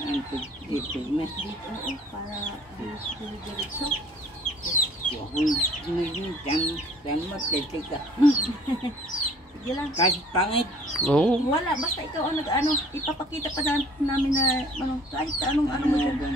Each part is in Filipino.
Ang pipigme. Dito, oo, para diretso. Kung naging mo, titika. Sige lang. Kahit pangit. Oo. Wala, basta ikaw ang nag-ano, ipapakita pa namin na kahit anong mo dyan.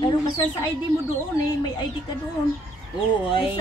Ano kasi sa ID mo doon eh, may ID ka doon. Oo, ay.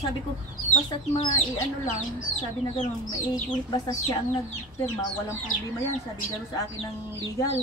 Sabi ko, basta't ano lang, sabi na gano'n, maiguhit basta siya ang nagpirma, walang problema yan. Sabi gano'n sa akin ng legal.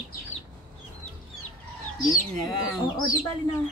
Di na lang. Oo, di bali na.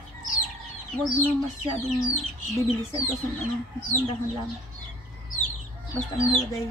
Huwag na masyadong bibilisan kasi handahan lang. Basta ang halagay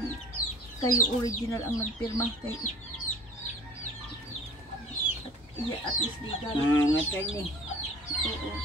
kayo original ang nagpirma kay at least legal. Nangangatay ni. Oo.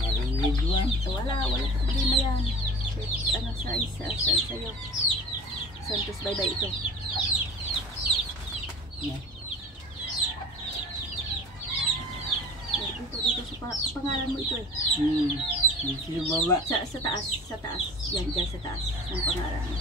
Parang lidwan. Wala problema yan. Ano sa'yo. Santos, bye-bye ito. Yeah. Dito sa pangalan mo ito eh. Dito baba. Sa taas. Yan, dyan sa taas ng pangalan mo.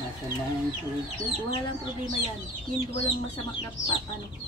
Nasa lang ito. Walang problema yan. Hindi walang masama na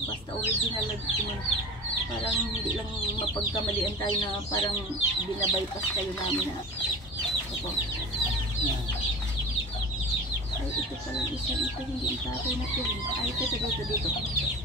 basta original lang parang hindi lang mapagkamalian tayo na parang binabypass kayo namin na opo. Ay, ito palang isang ito, hindi ang tatay na ito. Ay, ito dito.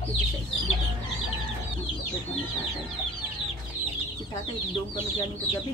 Dito sa isa, dito. Ang lupit na ni tatay. Si tatay, doon kami galing kagabi.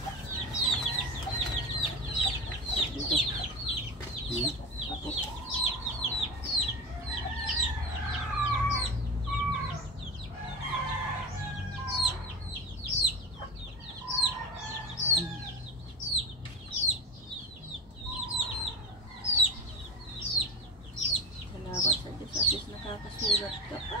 Salamat sa Diyos. At least nakakasulat ka pa.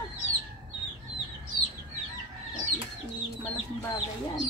At least malaking bagay yan.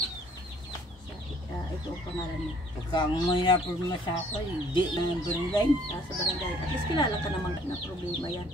Ito ang pangalan mo. Pagka may na-problema sa ako, hindi lang ang barangay. Sa barangay. At least kilala ka naman na problema yan.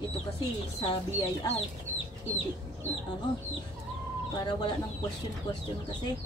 Ito kasi sa BIR, hindi, para wala ng question kasi.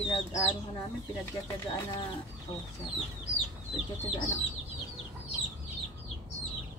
Pinag-aanohan namin, pinagtsatsagaan na, pinagtsatsagaan na.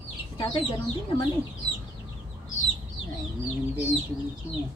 Si tatay, ganun din naman eh. Ay, hindi na sulit niya.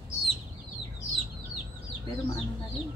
Pero maano na rin.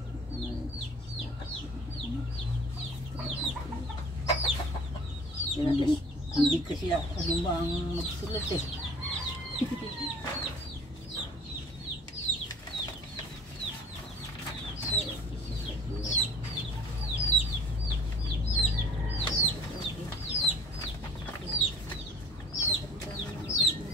Hindi kasi ako ang magsulat eh.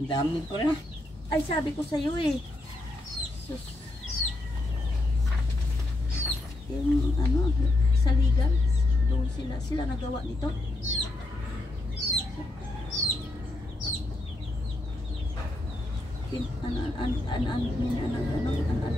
Ang dami pala. Ay, sabi ko sa'yo eh. Sus. Yung sa legal, doon sila nagawa nito. An-admin ang nag-tap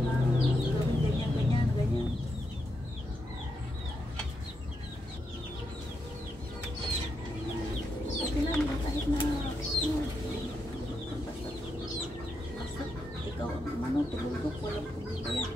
na ganyan. Okay lang, kahit na basta ikaw ang tulog, walang problema yan.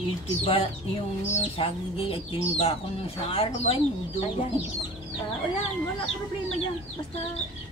yung sagigay at tiniba ko nung isang araw ay doon. Ayan. O yan, wala problema yan. Basta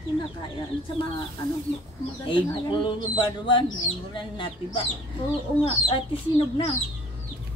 kinakaya. Sa mga, ano, maganda Ay, nga yan. bukulo ba doon? Ay, wala napiba. Oo nga, at sinog na.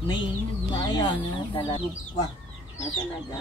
May na yan, Talaga. pa. Talaga.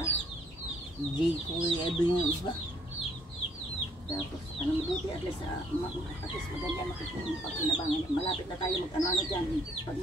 Hindi ko iba yung iba. Tapos, ano mabuti, at least maganda makikita pag kinabangan. Malapit na tayo mag-ano dyan. Pag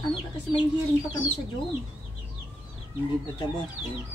ano ka, kasi may hearing pa kami sa June. Hindi pa tabo.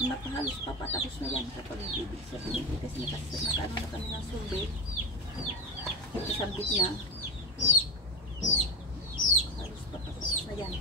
Napahalos papatapos na yan kapag ibig sabihin. Kasi nakaano na kami ng survey. Kasabit na. Halos papatapos na yan.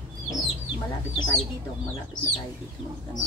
Malapit na tayo dito. Malapit na tayo dito. Ano,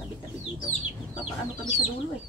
tabi-tabi dito. Papaano kami sa dulo eh.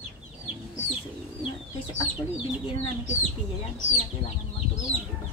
Kasi actually, binigyan na namin kay Sophia yan. Kaya kailangan naman tulungan, diba?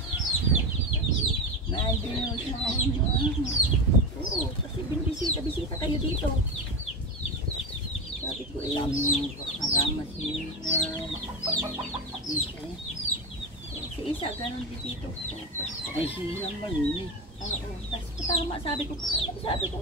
Madino sa ano. Oo, kasi binibisita kayo dito. Sabi ko eh. Kami kasama si Isa. Si Isa, ganun din dito. Ay, siya malinis. Oo, tapos tama, sabi ko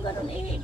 ganun eh.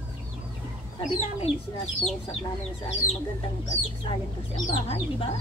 Sabi namin, sinasposap namin sa amin magandang kasayan kasi ang bahay, di ba?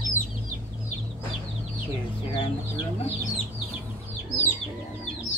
Sira na ko naman. Oo, kaya lang ano.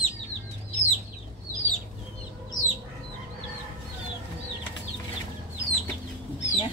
Siya?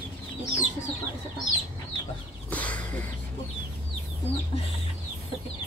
Isa pa.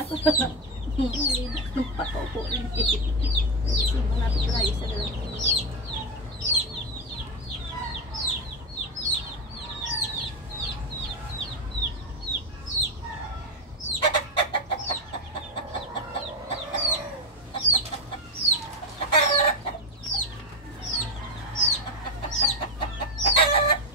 Ako napakaupo rin eh. Kasi malapit na tayo sa lang.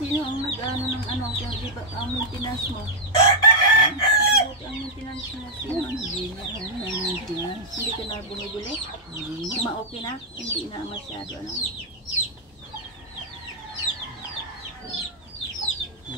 Sino ang nag-ano ng ano, di ba, ang maintenance mo? Mabuti ang maintenance mo. Sino? Hindi na ako maintenance. Hindi ka na bumibili? Hindi na. Ma-okay na? Hindi na masyado, ano?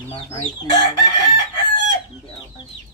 Makahit na nalatan. Hindi ako kasi.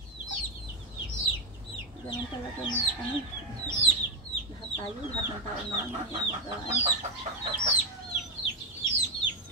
Ganun talaga mas ano. Lahat tayo, lahat ng tao na lang ay mag-ano.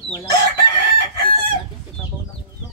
Wala na kasi dito sa atin sa ibabaw ng mundo.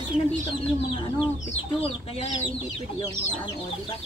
Kasi nandito ang iyong mga ano, picture, kaya hindi pwede yun, mga ano, o, diba?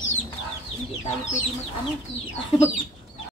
Hindi tayo pwede mag-ano, hindi tayo